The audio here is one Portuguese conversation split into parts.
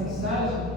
mensagem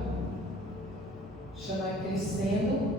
chama Crescendo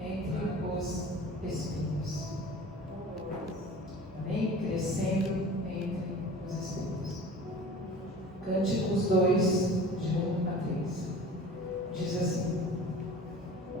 entre os Espinhos. Amém? Crescendo entre os Espinhos. Cânticos 2, de 1 a 3. Diz assim: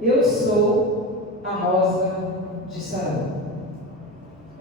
Eu sou a rosa de Sarão,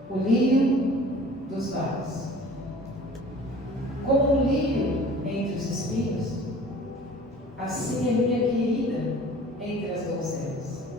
o lírio dos vales. Como um lírio entre os espinhos, assim é minha querida entre as donzelas.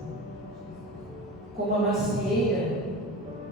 Como a macieira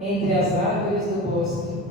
entre as árvores do bosque,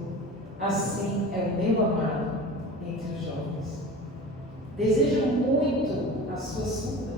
assim é o meu amado entre os jovens. Desejo muito a sua sombra,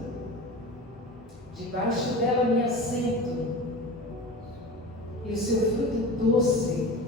debaixo dela me assento, e o seu fruto doce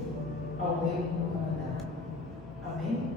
ao meu paladar. Amém?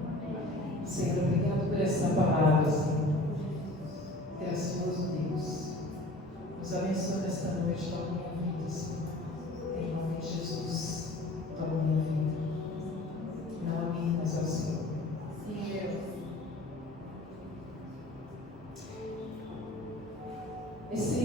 Senhor, obrigado por essa palavra, Senhor. Gracioso Deus, nos abençoe nesta noite, toma minha vida, Senhor. Em nome de Jesus, toma minha vida. Não a mim, mas ao Senhor. Sim, Deus. Esse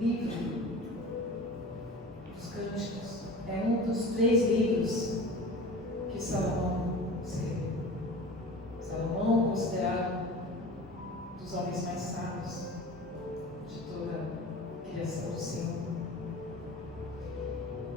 livro dos Cânticos é um dos 3 livros que Salomão escreveu. Salomão, considerado um dos homens mais sábios de toda a criação do Senhor.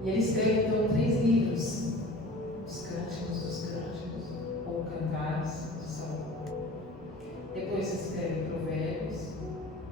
E ele escreve então 3 livros, os Cânticos dos Cânticos, ou Cantares de Salomão. Depois escreve Provérbios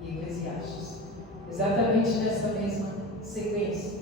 e Eclesiastes, exatamente nessa mesma sequência.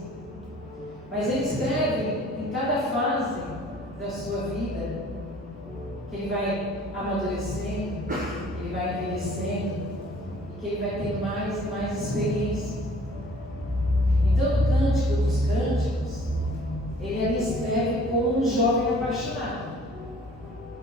Mas ele escreve em cada fase da sua vida, que ele vai amadurecendo, que ele vai envelhecendo, e que ele vai ter mais e mais experiência. Então, no Cântico dos Cânticos, ele ali escreve como um jovem apaixonado.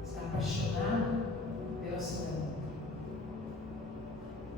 Está apaixonado pela sua vida.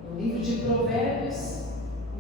No livro de Provérbios,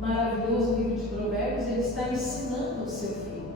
maravilhoso livro de Provérbios, ele está ensinando ao seu filho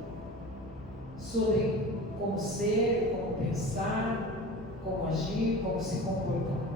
sobre como ser, como pensar, como agir, como se comportar.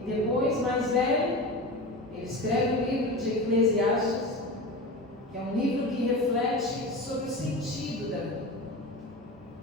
E depois, mais velho, ele escreve o livro de Eclesiastes, que é um livro que reflete sobre o sentido da vida.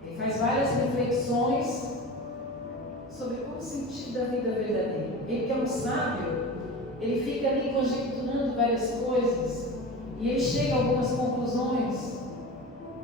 Ele faz várias reflexões sobre qual o sentido da vida verdadeira. Ele, que é um sábio, ele fica ali conjecturando várias coisas e ele chega a algumas conclusões,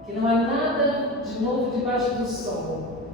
que não há nada de novo debaixo do sol,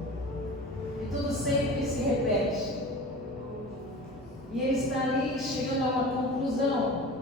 e tudo sempre se repete. E ele está ali chegando a uma conclusão,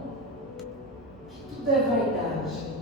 que tudo é vaidade.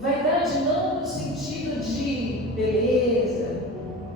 Vaidade não no sentido de beleza,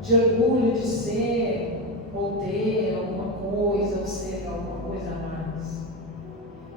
de orgulho de ser, ou ter alguma coisa, ou ser alguma coisa a mais.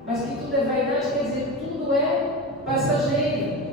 Mas que tudo é vaidade quer dizer que tudo é passageiro.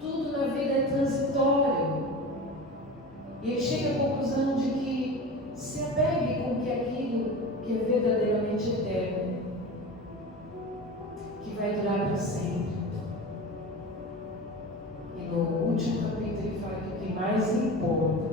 Tudo na vida é transitório. E ele chega à conclusão de que se apegue com que aquilo que é verdadeiramente eterno, que vai durar para sempre. E no último capítulo ele fala que o que mais importa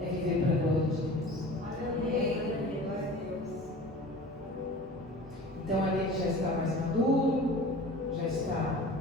é viver para a glória de Deus. Então ali ele já está mais maduro, já está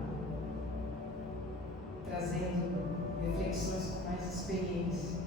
trazendo reflexões com mais experiência.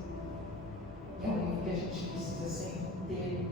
É um livro que a gente precisa sempre ter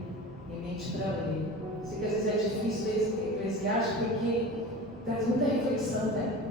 em mente para ler. Sei que às vezes é difícil ler Eclesiastes porque traz muita reflexão, né?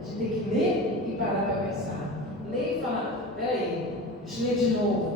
A gente tem que ler e parar para pensar. Ler e falar, peraí, deixa eu ler de novo.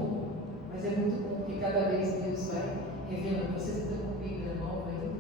Mas é muito bom porque cada vez Deus vai revelando. Vocês estão com a Bíblia nova aí,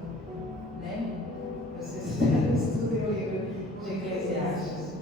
né? Vocês estudem o livro de Eclesiastes.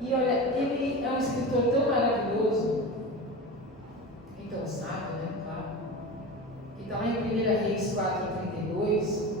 E olha, ele é um escritor tão maravilhoso, e tão sábio, né? Claro, que está lá em 1 Reis 4:32,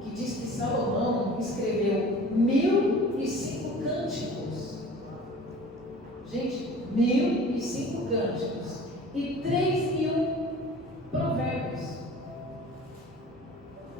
que diz que Salomão escreveu 1005 cânticos. Gente, 1005 cânticos e 3.000 provérbios.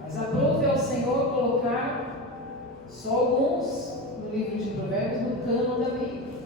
Mas aprove ao Senhor colocar só alguns no livro de Provérbios no cânon da Bíblia,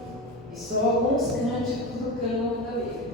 e só alguns cânticos no cânon da Bíblia.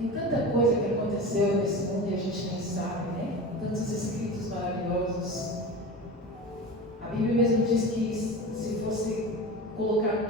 Tem tanta coisa que aconteceu nesse mundo e a gente nem sabe, né? Tantos escritos maravilhosos. A Bíblia mesmo diz que se fosse colocar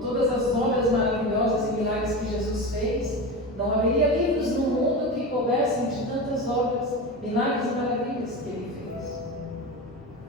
todas as obras maravilhosas e milagres que Jesus fez, não haveria livros no mundo que coubessem de tantas obras, milagres e maravilhas que ele fez.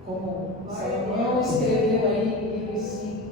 Como Salomão escreveu aí livros 5,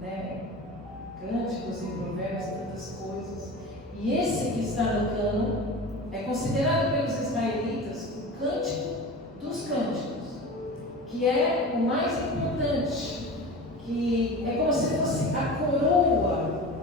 né? Cânticos e provérbios, tantas coisas. E esse que está no cânon é considerado pelos israelitas o cântico dos cânticos, que é o mais importante, que é como se fosse a coroa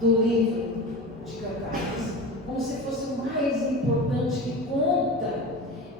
do livro de Cantares, como se fosse o mais importante, que conta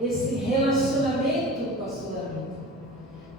esse relacionamento com a Sulamita,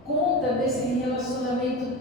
conta desse relacionamento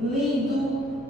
lindo,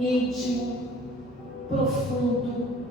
íntimo, profundo,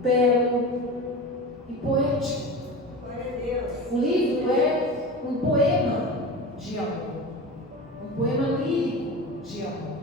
belo e poético. Glória a Deus. O livro é um poema de amor, um poema lírico de amor.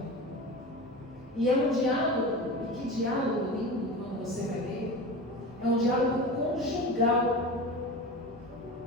E é um diálogo, e que diálogo lindo quando você vai ler. É um diálogo conjugal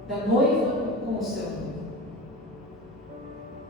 da noiva com o seu noivo.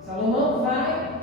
Salomão vai,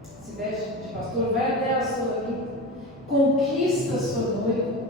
se veste de pastor, vai até a Sulamita, conquista sua noiva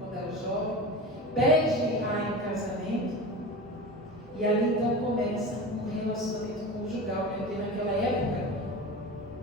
quando era jovem, pede-a em casamento, e ali então começa um relacionamento conjugal, porque naquela época,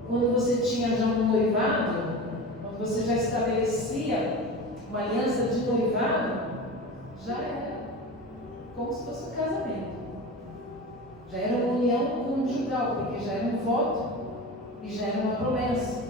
quando você tinha já um noivado, quando você já estabelecia uma aliança de noivado, já era como se fosse um casamento. Já era uma união conjugal, porque já era um voto e já era uma promessa.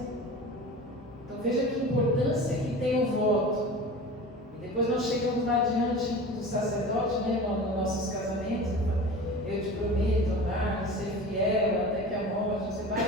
Então veja que importância que tem o voto. E depois nós chegamos lá diante do sacerdote, né, nos nossos casamentos. Eu te prometo amar, ser fiel até que a morte você vai.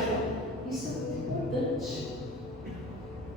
Isso é muito importante.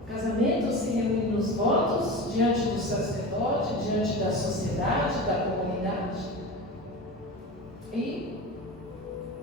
O casamento se reúne nos votos, diante do sacerdote, diante da sociedade, da comunidade. E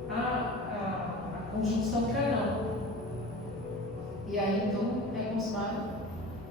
a conjunção carnal. E aí então é consumado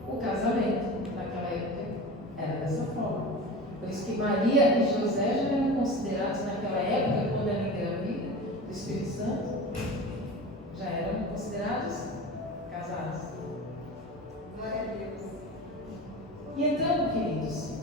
o casamento. Naquela época era dessa forma. Por isso que Maria e José já eram considerados naquela época, quando ela engravida do Espírito Santo, já eram considerados casados. Glória a Deus. E então, queridos,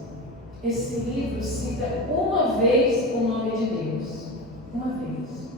esse livro cita uma vez o nome de Deus. Uma vez.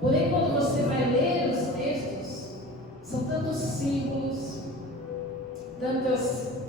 Porém, quando você vai ler os textos, são tantos símbolos, tantas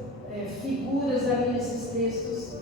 figuras ali nesses textos,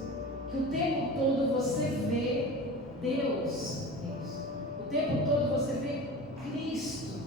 que o tempo todo você vê Deus nisso. O tempo todo você vê Cristo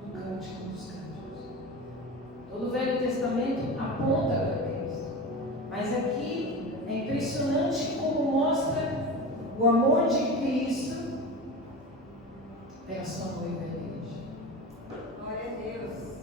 no Cântico dos Cânticos. Todo o Velho Testamento aponta para Cristo. Mas aqui é impressionante como mostra o amor de Cristo pela sua noiva a igreja. Glória a Deus.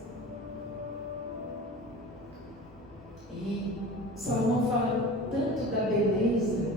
E Salomão fala tanto da beleza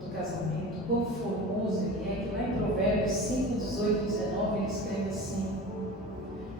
do casamento, quão formoso ele é, que lá em Provérbios 5, 18 e 19 ele escreve assim: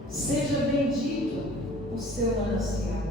seja bendito o seu manancial,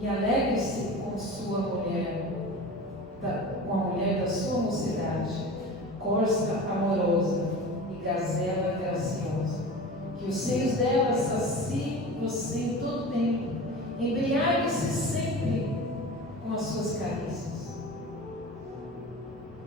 e alegre-se com sua mulher, com a mulher da sua mocidade, corça amorosa e gazela graciosa, que os seios dela saciem você em todo tempo, embriague-se sempre com as suas carícias.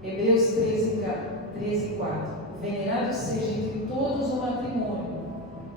Hebreus 13, 4. Venerado seja entre todos o matrimônio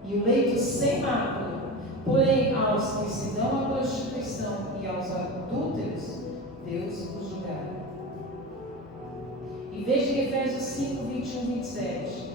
e o leito sem mácula, porém aos que se dão à prostituição e aos adúlteros, Deus os julgará. E veja em Efésios 5, 21 e 27.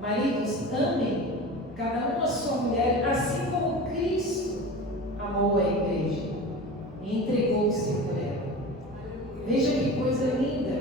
Maridos, amem cada um a sua mulher, assim como Cristo amou a igreja e entregou-se por ela. Veja que coisa linda.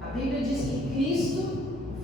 A Bíblia diz que Cristo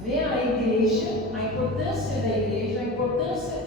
vê a igreja, a importância da igreja, a importância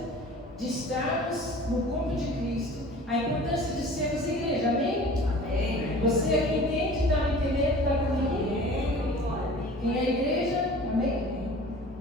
de estarmos no corpo de Cristo, a importância de sermos igreja. Amém? Amém. Você aqui entende? Está me entendendo? Está comigo? Amém. Quem é a igreja? Amém?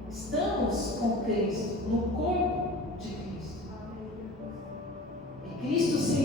Estamos com Cristo, no corpo de Cristo.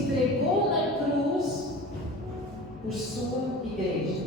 entregou na cruz por sua igreja.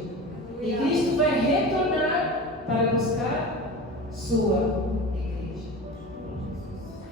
E Cristo vai retornar para buscar sua igreja.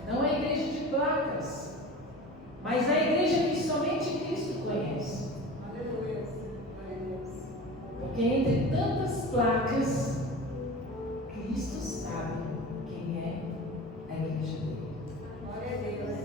Não a igreja de placas, mas a igreja que somente Cristo conhece. Aleluia. Glória a Deus. Porque entre tantas placas, Cristo sabe quem é a igreja dele. Glória a Deus.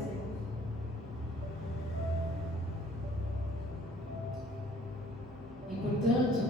E portanto,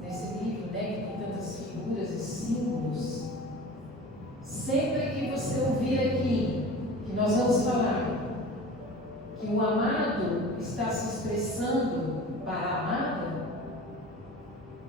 nesse livro, né, que tem tantas figuras e símbolos, sempre que você ouvir aqui, que nós vamos falar, que o amado está se expressando para a amada,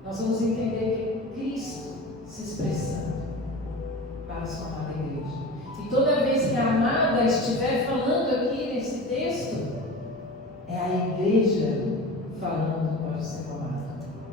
nós vamos entender que é Cristo se expressando para a sua amada igreja. E toda vez que a amada estiver falando aqui nesse texto, é a igreja falando para o seu amado.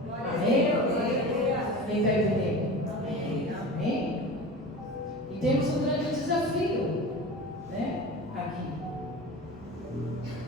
Glória a Amém? Deus. Glória a Deus. Quem está entendendo? Amém. Amém? E temos um grande desafio, né? Aqui.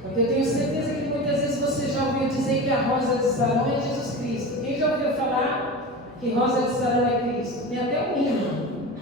Porque eu tenho certeza que muitas vezes você já ouviu dizer que a rosa de Sarão é Jesus Cristo. Quem já ouviu falar que rosa de Sarão é Cristo? Tem até um hino,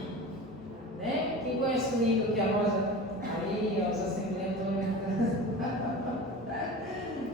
né? Quem conhece o hino que a rosa aí, os assembleianos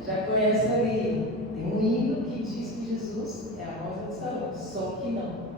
já conhece ali. Tem um hino que diz que Jesus é a rosa de Sarão, só que não.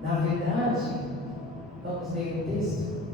Na verdade, vamos ler o texto?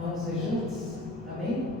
Vamos ler juntos? Amém?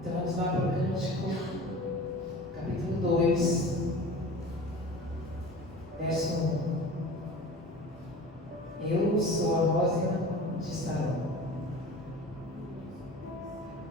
Então vamos lá para o Cântico, capítulo 2, verso 1. Eu sou a rosa de Sarão,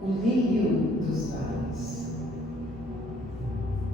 o lírio dos vales.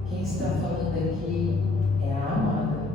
Quem está falando aqui é a amada,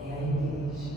é a igreja.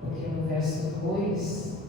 Porque no verso 2,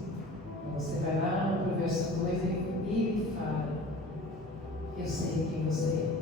você vai lá para o verso 2 e ele fala: eu sei quem você é.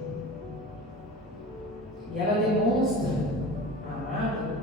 E ela demonstra a amada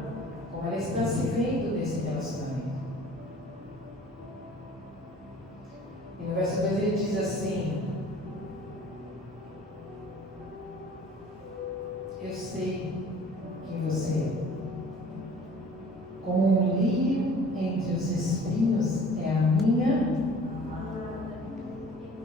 como ela está se vendo nesse relacionamento. E no verso 2 ele diz assim: eu sei quem você é. Como um lírio entre os espinhos é a minha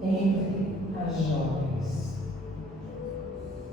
entre as jovens.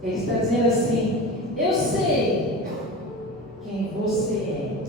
Ele está dizendo assim: eu sei quem você é.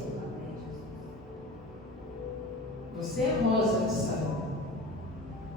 Você é a rosa de Sarão.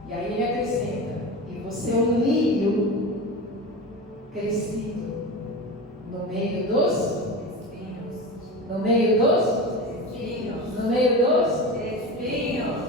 E aí ele acrescenta: e você é o lírio crescido no meio dos espinhos. No meio dos espinhos. No meio dos espinhos.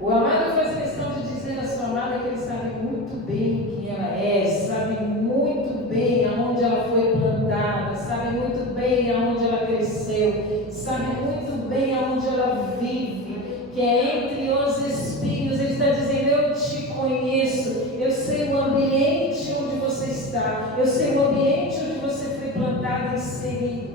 O amado faz questão de dizer à sua amada que ele sabe muito bem quem ela é, sabe muito bem aonde ela foi plantada, sabe muito bem aonde ela cresceu, sabe muito bem aonde ela vive, que é entre os espinhos. Ele está dizendo: eu te conheço, eu sei o ambiente onde você está, eu sei o ambiente onde você foi plantada e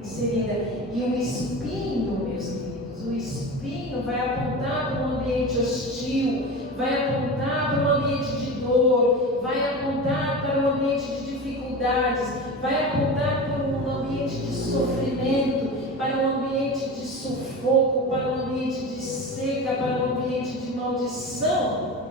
inserida. E o espinho, meus queridos, o espinho vai apontar para um ambiente hostil, vai apontar para um ambiente de dor, vai apontar para um ambiente de dificuldades, vai apontar para um ambiente de sofrimento, para um ambiente de sufoco, para um ambiente de seca, para um ambiente de maldição.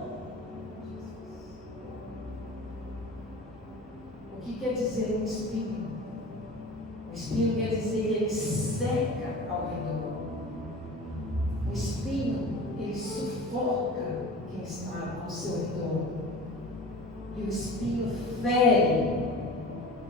O que quer dizer um espinho? O espinho quer dizer que ele seca ao redor. O espinho, ele sufoca quem está ao seu redor. E o espinho fere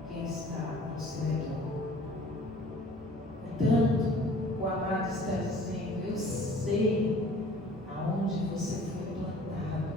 quem está ao seu redor. Portanto, o amado está dizendo: eu sei aonde você foi plantado,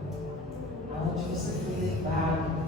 aonde você foi levado.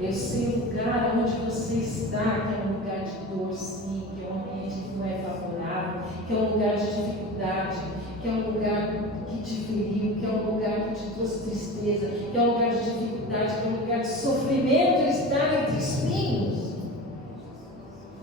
Eu sei o lugar onde você está, que é um lugar de dor, sim, que é um ambiente que não é favorável, que é um lugar de dificuldade, que é um lugar que te feriu, que é um lugar que te trouxe tristeza, que é um lugar de dificuldade, que é um lugar de sofrimento. Ele está entre espinhos.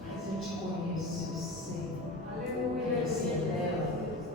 Mas eu te conheço, eu sei. Aleluia. Você é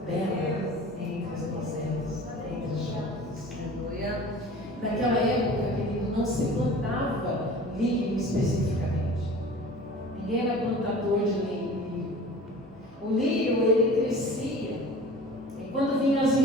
bela,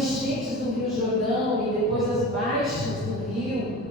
enchentes do Rio Jordão e depois as baixas do rio,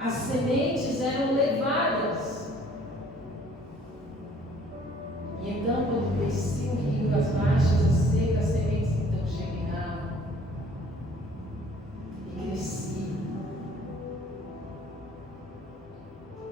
as sementes eram levadas. E então, quando descia o rio, as baixas, as secas, as sementes então germinavam e cresciam.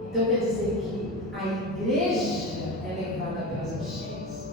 Então quer dizer que a igreja é levada pelas enchentes,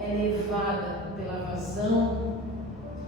é levada pela vazão.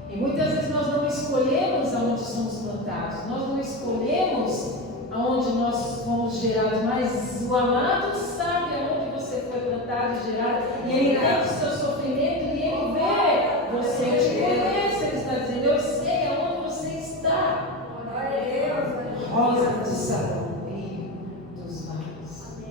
E muitas vezes nós não escolhemos aonde somos plantados, nós não escolhemos aonde nós fomos gerados, mas o amado sabe aonde você foi plantado e gerado, e Ele entende o seu sofrimento e Ele vê você. Eu te conheço, Ele está dizendo, eu sei aonde você está. Glória a Deus. Rosa de Sarão, brilho dos vales.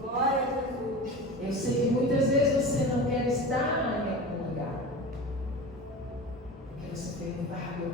Glória a Jesus. Eu sei que muitas vezes você não quer estar em algum lugar, porque você foi levado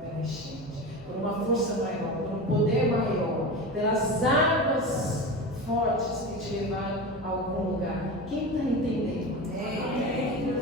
pela enchente, por uma força maior, por um poder maior, pelas águas fortes que te levaram a algum lugar. Quem está entendendo? Amém.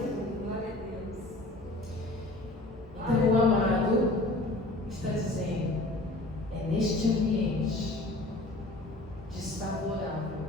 Glória a Deus. Então o amado está dizendo, é neste ambiente desfavorável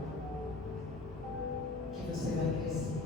que você vai crescer.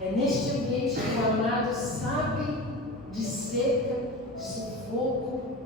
É neste ambiente que o amado sabe de seca, de sufoco,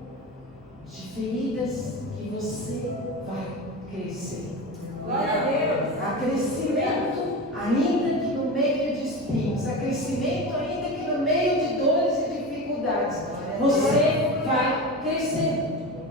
de feridas, que você vai crescer. Glória a Deus. Há crescimento, ainda que no meio de espinhos, há crescimento, ainda que no meio de dores e dificuldades. Você vai crescer.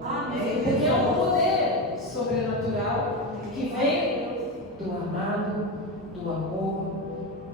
Amém. Porque é um poder sobrenatural que vem do amado, do amor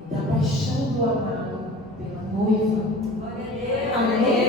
e da paixão do amado pela noiva. Glória a Deus. Amém.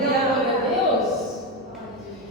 Glória a Deus.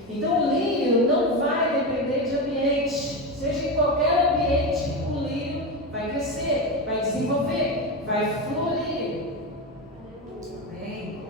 Então o lírio não vai depender de ambiente. Seja em qualquer ambiente, o lírio vai crescer, vai desenvolver, vai florir. Amém.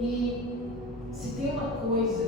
E se tem uma coisa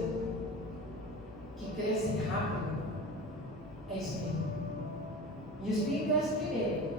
que cresce rápido, é espinho. E o espinho cresce primeiro.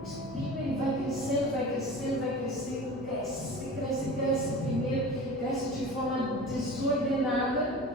O espinho ele vai crescendo, vai crescendo, vai crescendo, cresce, cresce, cresce primeiro, cresce de forma desordenada,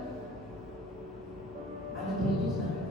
mas não produz nada,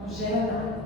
não gera nada.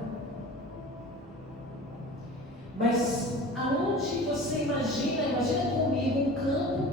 Mas aonde você imagina comigo um campo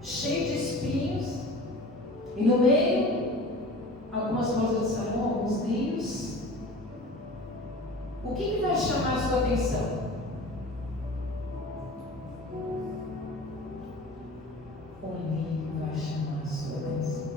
cheio de espinhos e no meio algumas rosas de Sarão, alguns lírios. O que vai chamar a sua atenção? O lírio vai chamar a sua atenção.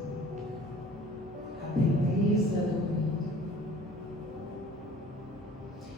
A beleza do lírio.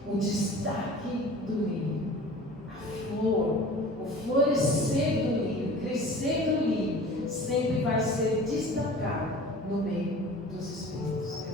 O destaque do lírio. A flor. O florescer do lírio. Crescer do lírio. Sempre vai ser destacado no meio dos espinhos.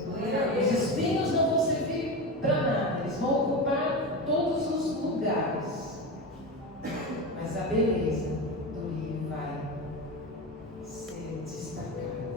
Os espinhos não vão servir para nada. Eles vão ocupar todos os lugares. Mas a beleza do lírio vai ser destacada.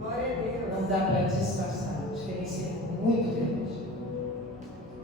Glória a Deus. Não dá para disfarçar. A diferença é muito grande.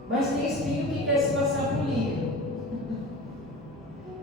Mas tem espinho que quer se passar por lírio.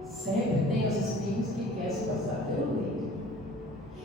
Sempre tem os espinhos que querem se passar pelo lírio.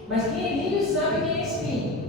Mas quem é lírio sabe quem é espinho.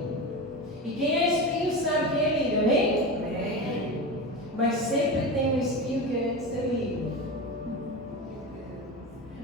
E quem é espinho sabe quem é lírio, amém? Amém. Mas sempre tem um espinho querendo ser lírio.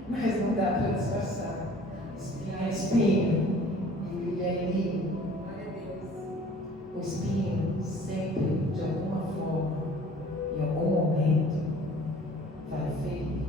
Mas não dá para disfarçar. Espinho é espinho. E lírio é lírio. Glória a Deus. O espinho sempre, de alguma forma, em algum momento, vai ferir.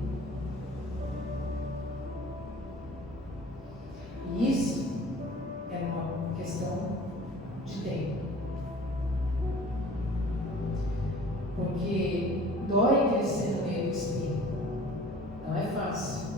E isso é uma questão de tempo. Porque dói crescer no meio do espinho. Não é fácil.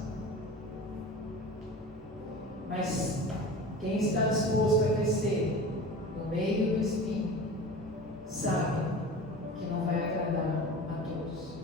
Mas quem está disposto a crescer no meio do espinho sabe que não vai agradar a todos.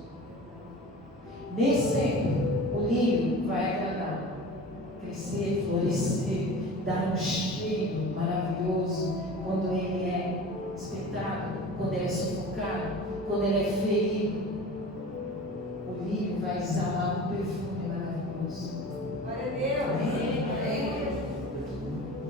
Nem sempre o lírio vai agradar. Crescer, florescer, dar um cheiro maravilhoso quando ele é espetado, quando ele é sufocado, quando ele é ferido. vai exalar um perfume maravilhoso. Glória a Deus.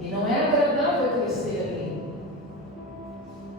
E não é agradável crescer ali.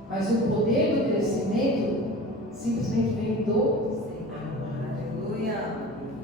Mas o poder do crescimento simplesmente vem do amar. Aleluia.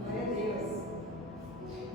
Glória a Deus.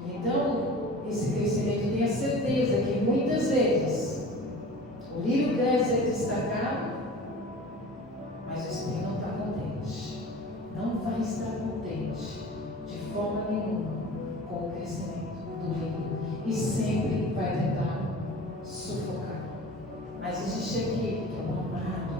E então, esse crescimento, tenha certeza que muitas vezes o lírio cresce é destacado, mas o espinho não está contente. Não vai estar contente de forma nenhuma com o crescimento do lírio. E sempre vai tentar sufocar. Mas existe aquele que é o amado.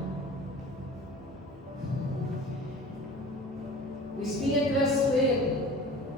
O espinho é traiçoeiro.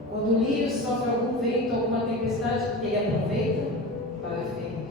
Quando o lírio sofre algum vento, alguma tempestade, ele aproveita para ferir.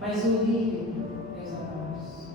Mas o lírio, meus amados,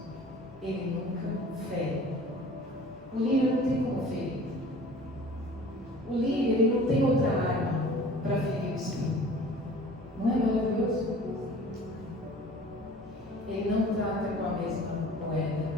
ele nunca fere. O lírio não tem como ferir. O lírio, ele não tem outra arma para ferir o espinho. Não é maravilhoso? Ele não trata com a mesma moeda.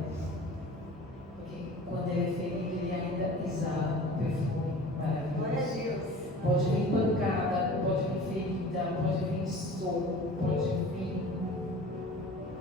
Porque quando ele é ferido, ele ainda exala um perfume maravilhoso. Glória a Deus. Pode vir pancada, pode vir ferida, pode vir soco, pode vir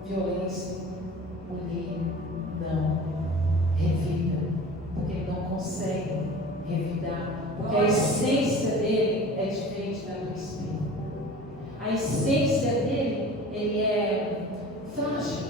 violência. O lírio não revida, porque ele não consegue revidar, porque a essência dele é diferente da do espinho. A essência dele, ele é frágil.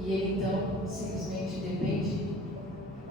E ele então simplesmente depende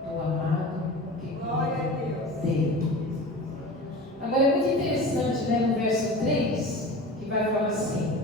do amado que Glória a Deus. dele. Agora é muito interessante, né, no verso 3, que vai falar assim,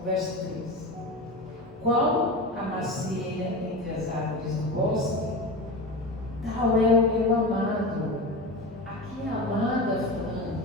o verso 3: qual a macieira entre as árvores do bosque, tal é o meu amado. Aqui é a amada falando.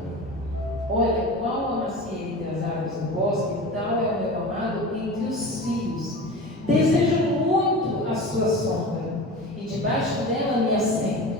Olha, qual a macieira entre as árvores do bosque, tal é o meu amado entre os filhos. Desejo muito a sua sombra, e debaixo dela me assento.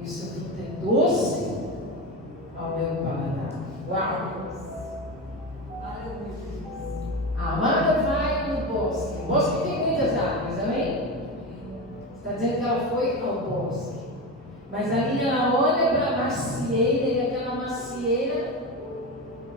E o seu fruto é doce ao meu paladar. Uau! Aleluia. A amada vai no bosque. O bosque tem muitas árvores, amém? Está dizendo que ela foi ao bosque. Mas ali ela olha para a macieira e aquela macieira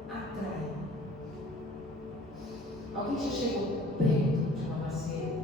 atrai. Alguém já chegou perto de uma macieira?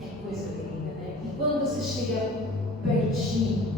É coisa linda, né? E quando você chega pertinho,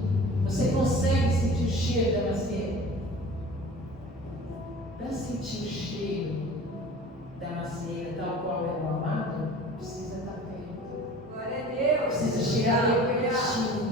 você consegue sentir o cheiro da macieira? Para sentir o cheiro da macieira tal qual é o amado, precisa estar perto. Glória a Deus. Precisa chegar bem pertinho.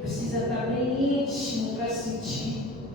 Precisa estar bem íntimo para sentir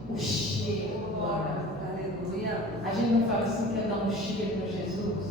o cheiro do amado. Aleluia. A gente não fala assim, quer dar um cheiro para Jesus?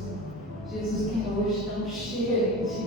Jesus que hoje dá um cheiro em ti,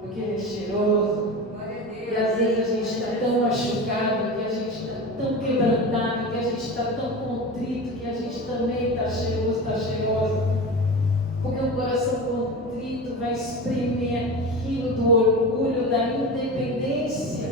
porque ele é cheiroso. Glória a Deus. E às vezes a gente está tão machucado, que a gente está tão quebrantado, que a gente está tão contrito, que a gente também está cheiroso, está cheirosa. Porque o coração contrito vai espremer aquilo do orgulho, da independência.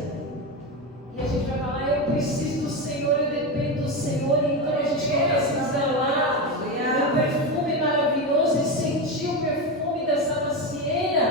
E a gente vai falar, eu preciso do Senhor, eu dependo do Senhor. E então a gente começa a exalar um perfume maravilhoso e sentir o perfume dessa macieira.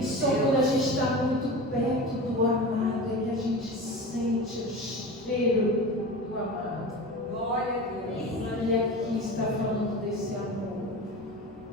E só quando a gente está muito perto do amado é que a gente sente o cheiro do amado. Glória a Deus. E aqui está falando desse amor,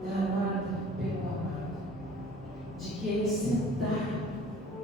da amada pelo amado, de querer sentar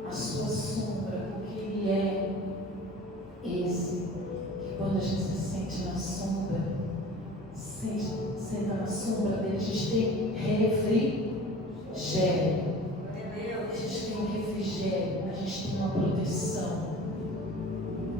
a sua sombra, porque ele é esse que quando a gente se sente na sombra, senta na sombra dele, a gente tem refrigério. Glória a Deus. A gente tem um refrigério, a gente tem uma proteção.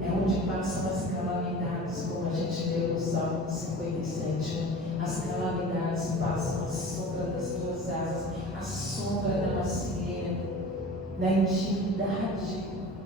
É onde passam as calamidades, como a gente leu no Salmo 57. As calamidades passam à sombra das tuas asas, à sombra da macieira, da intimidade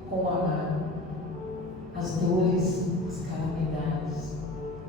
com o amado. As dores, as calamidades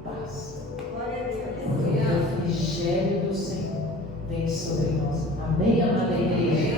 passam. Glória a Deus. Porque o refrigério do Senhor vem sobre nós. Amém, amada igreja?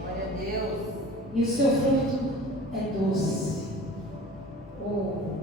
Glória a Deus. E o seu fruto é doce. Ou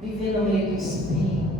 viver no meio do espinho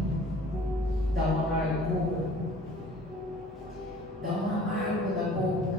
dá uma amargura. dá um amargo na boca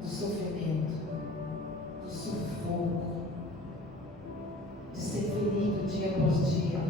do sofrimento, do sufoco, de ser ferido dia após dia.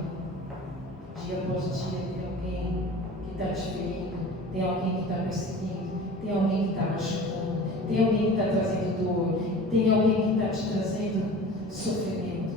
Dia após dia tem alguém que está te ferindo, tem alguém que está perseguindo, tem alguém que está machucando, tem alguém que está trazendo dor, tem alguém que está te trazendo sofrimento.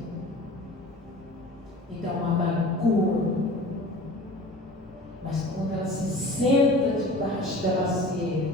E dá uma amargura. Mas quando ela se senta debaixo da macieira,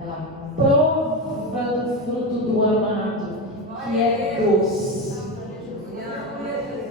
ela prova do fruto do amado, que é doce.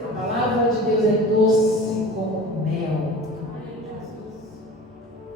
A palavra de Deus é doce como mel.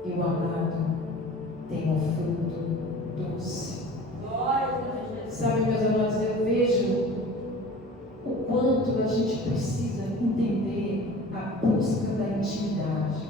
E o amado tem um fruto doce. Sabe, meus amados, eu vejo o quanto a gente precisa entender a busca da intimidade,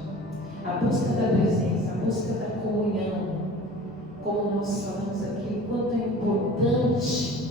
a busca da presença, a busca da comunhão. Como nós falamos aqui, o quanto é importante.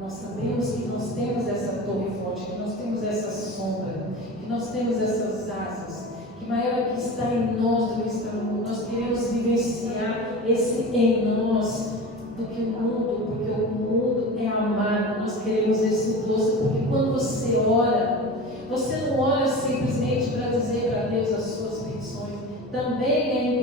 Nós sabemos que nós temos essa torre forte, que nós temos essa sombra, que nós temos essas asas, que maior é que está em nós do que está no mundo. Nós queremos vivenciar esse em nós do que o mundo, porque o mundo é amargo. Nós queremos esse doce, porque quando você ora, você não ora simplesmente para dizer para Deus as suas petições. Também é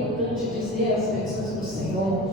importante dizer as petições do Senhor,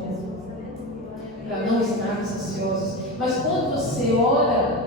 para não estarmos ansiosos. Mas quando você ora,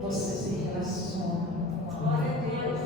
você se relaciona com a Deus.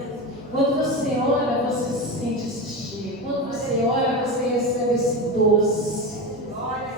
Quando você ora, você sente esse cheiro. Quando você ora, você recebe esse doce.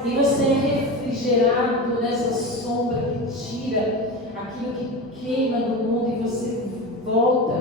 E você é refrigerado nessa sombra que tira aquilo que queima do mundo, e você volta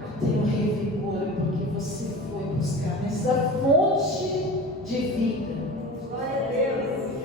a ter um revigor, porque você foi buscar nessa fonte de vida,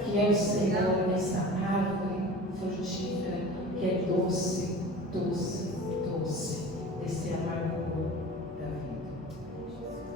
que é o Senhor, nessa árvore frutífera, que é doce, doce, doce, esse amargor da vida.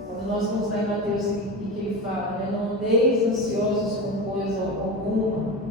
Quando nós vamos lá em Mateus, e que ele fala, né, não andeis ansiosos com coisa alguma.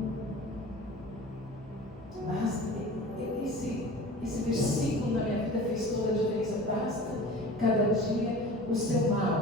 Mas esse versículo na minha vida fez toda a diferença. Basta cada dia o seu mal.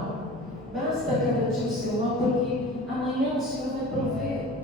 Basta cada dia o seu mal, porque amanhã o Senhor vai prover.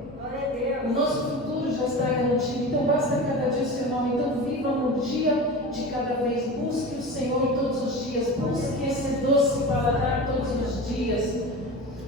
O nosso futuro já está garantido. Então basta cada dia o seu mal. Então viva um dia de cada vez. Busque o Senhor todos os dias. Busque esse doce paladar todos os dias.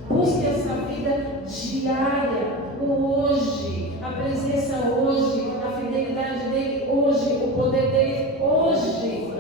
Busque essa vida diária, o hoje, a presença hoje, a fidelidade dele hoje, o poder dele hoje.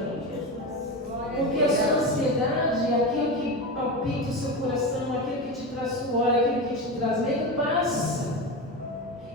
Porque a sua ansiedade, aquilo que palpita o seu coração, aquilo que te traz suor, aquilo que te traz medo, passa.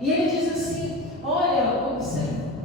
E ele diz assim: olha,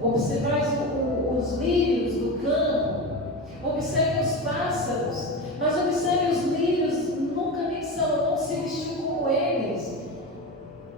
observai os lírios do campo, observe os pássaros, mas observe os lírios, nunca nem Salomão se vestiu como eles.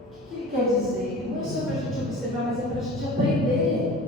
O que ele quer dizer? Não é só para a gente observar, mas é para a gente aprender.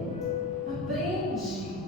Aprende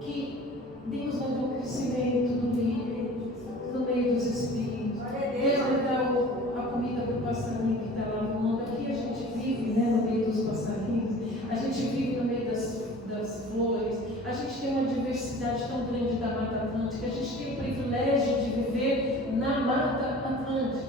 que Deus vai dar o crescimento do lírio, no meio dos espinhos. Deus vai dar a comida para o passarinho que está lá voando. Aqui a gente vive, né, no meio dos passarinhos, a gente vive no meio das flores, a gente tem uma diversidade tão grande da Mata Atlântica, a gente tem o privilégio de viver na Mata Atlântica,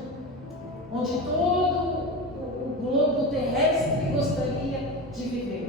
onde todo o globo terrestre gostaria de viver.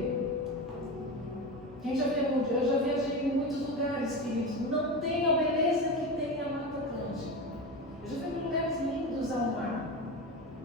Eu já viajei em muitos lugares, queridos. Não tem a beleza que tem a Mata Atlântica. Eu já fui em lugares lindos ao mar,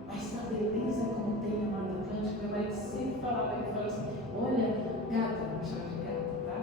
mas a beleza como tem a Mata Atlântica, meu marido sempre falava, ele falava assim: olha, gata, me chama de gata, tá?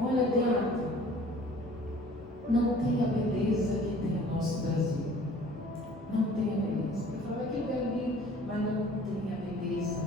Olha, gata, não tem a beleza que tem o nosso Brasil. Não tem a beleza. Eu falava que lugar lindo, mas não tem a beleza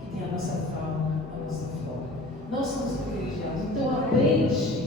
que tem a nossa fauna, a nossa flora. Nós somos privilegiados. Então aprende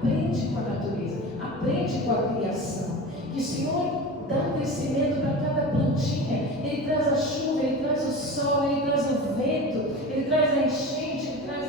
com a natureza, aprende com a criação. Que o Senhor dá um crescimento para cada plantinha. Ele traz a chuva, Ele traz o sol, Ele traz o vento, Ele traz a enchente, Ele traz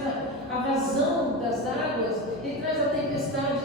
a vazão das águas, Ele traz a tempestade,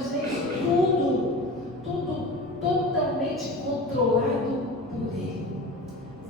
tudo totalmente controlado por Ele.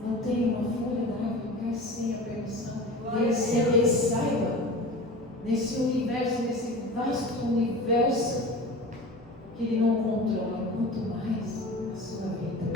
Não tem uma folha da árvore que cai sem a permissão dele, sem que Ele saiba. Nesse universo, nesse vasto universo, que Ele não controla, quanto mais a sua vida,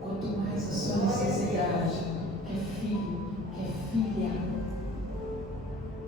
quanto mais a sua necessidade, que é filho, que é filha,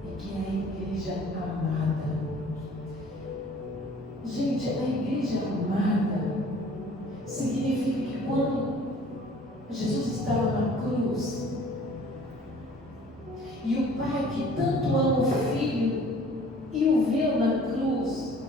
e que é a igreja amada. Gente, a igreja amada significa que quando Jesus estava na cruz, e o Pai que tanto ama o Filho e o viu na cruz,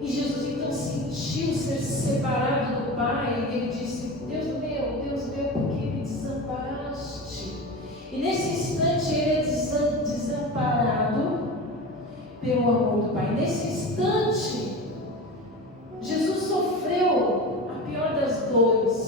e Jesus então sentiu ser separado do Pai, e ele disse: Deus meu, por que me desamparaste? E nesse instante ele é desamparado pelo amor do Pai. Nesse instante Jesus sofreu a pior das dores,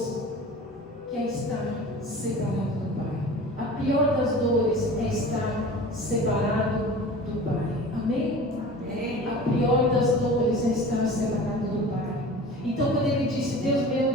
que é estar separado do Pai. A pior das dores é estar separado do Pai. Amém? Amém. A pior das dores é estar separado do Pai. Então, quando ele disse: Deus meu,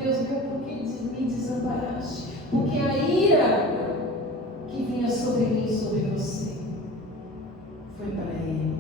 por que me desamparaste? Porque a ira que vinha sobre mim e sobre você foi para ele.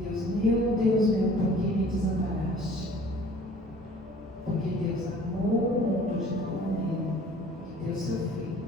Deus meu, por que me desamparaste? Porque Deus amou o mundo de tal maneira que deu seu Filho,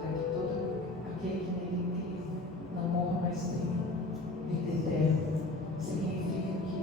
para que todo aquele que nele crê não morra, mas tenha vida eterna. Significa que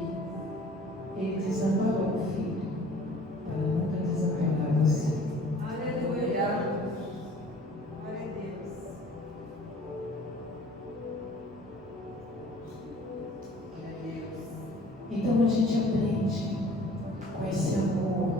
Ele desamparou o Filho para nunca desamparar você. Aleluia. Glória a Deus. Glória a Deus. Então a gente aprende com esse amor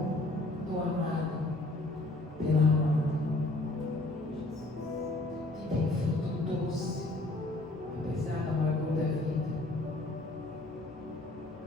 do amado pela amada, que tem fruto doce, apesar da amargura da vida,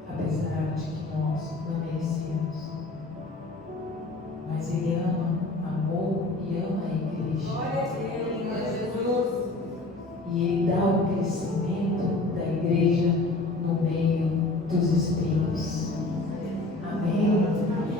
apesar de que nós não merecíamos. Mas Ele ama, amou e ama a igreja. Glória a Deus. Glória a Jesus. E Ele dá o crescimento da igreja no meio dos espinhos. Amém?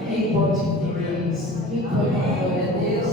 Quem pode entender isso? Quem pode dar glória a Deus?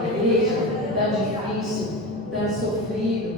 A igreja está difícil, está sofrido,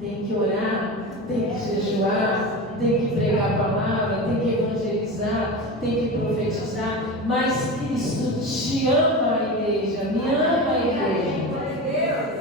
tem que orar, tem que jejuar, tem que pregar a palavra, tem que evangelizar, tem que profetizar, mas Cristo te ama, a igreja, me ama, a igreja. Glória a Deus.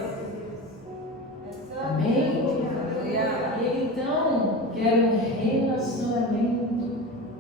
Amém? Aleluia. E Ele então quer um relacionamento,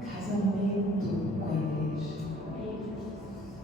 casamento com a igreja.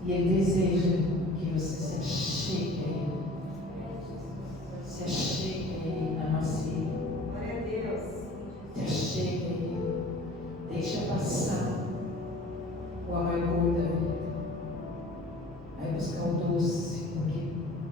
E Ele deseja que você se achegue a Ele. Se achegue a Ele na macia. Glória a Deus. Se achegue a Ele. Deixa passar o amargor da vida. Vai buscar o doce, porque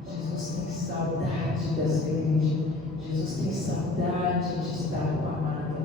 Jesus tem saudade da sua igreja. Jesus tem saudade de estar com a amada.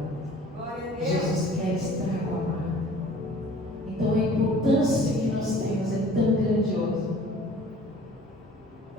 Glória a Deus. Jesus quer estar com a amada. Então a importância que nós temos é tão grandiosa.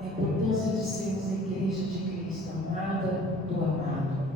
A importância de sermos a igreja de Cristo, amada do amado,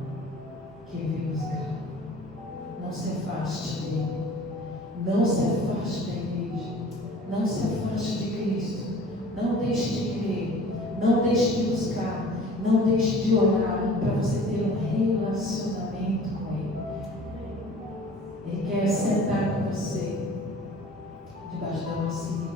que Ele veio buscar. Não se afaste dele. Não se afaste da igreja. Não se afaste de Cristo. Não deixe de crer. Não deixe de buscar. Não deixe de orar para você ter um relacionamento com Ele. Ele quer sentar com você debaixo da macia,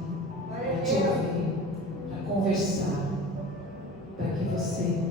para te ouvir, para conversar, para que você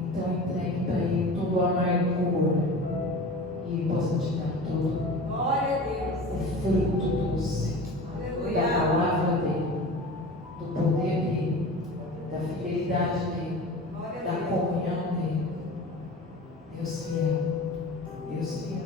então entregue para Ele todo o amargor e Ele possa te dar todo Glória a Deus. o fruto doce da Aleluia. palavra dele, do poder dele, da fidelidade dele, Glória a da Deus. comunhão dele. Deus fiel, Deus fiel.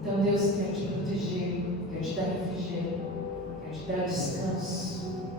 Então Deus quer te proteger, quer te dar refrigério, quer te dar descanso,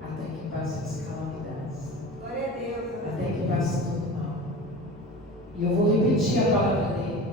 até que passe as calamidades, Glória a Deus. até que passe todo mal. E eu vou repetir a palavra dele.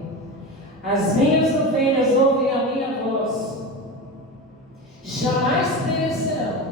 As minhas ovelhas ouvem a minha voz, jamais perecerão,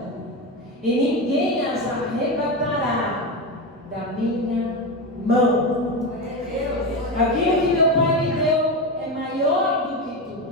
e ninguém as arrebatará da minha mão. Glória a Deus. Aquilo que meu Pai me deu é maior do que tudo.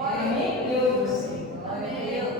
Amém? Deus do céu. Glória a Deus.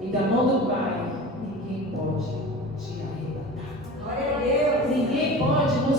E da mão do Pai, ninguém pode te arrebatar. Glória a Deus. Ninguém pode nos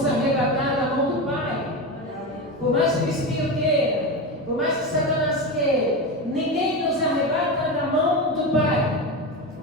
Por mais que o espinho queira, por mais que Satanás queira, ninguém nos arrebata da mão do Pai.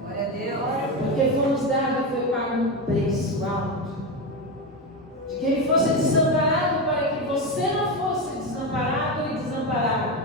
Glória a Deus. Porque fomos dados e foi pago um preço alto. De que Ele fosse desamparado para que você não fosse desamparado e desamparado.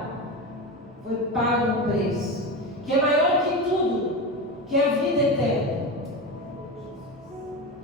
Foi pago um preço. Que é maior que tudo, que é a vida eterna.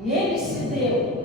E Ele se deu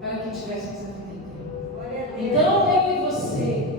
para que tivéssemos a vida eterna. Glória a Deus. Então eu e você,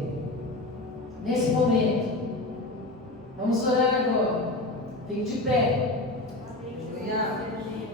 nesse momento, vamos orar agora. Fique de pé.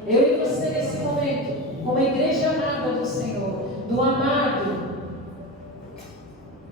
Eu e você nesse momento, como a igreja amada do Senhor, do amado,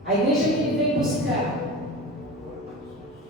a igreja que Ele vem buscar,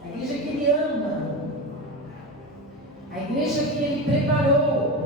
a igreja que Ele ama, a igreja que Ele preparou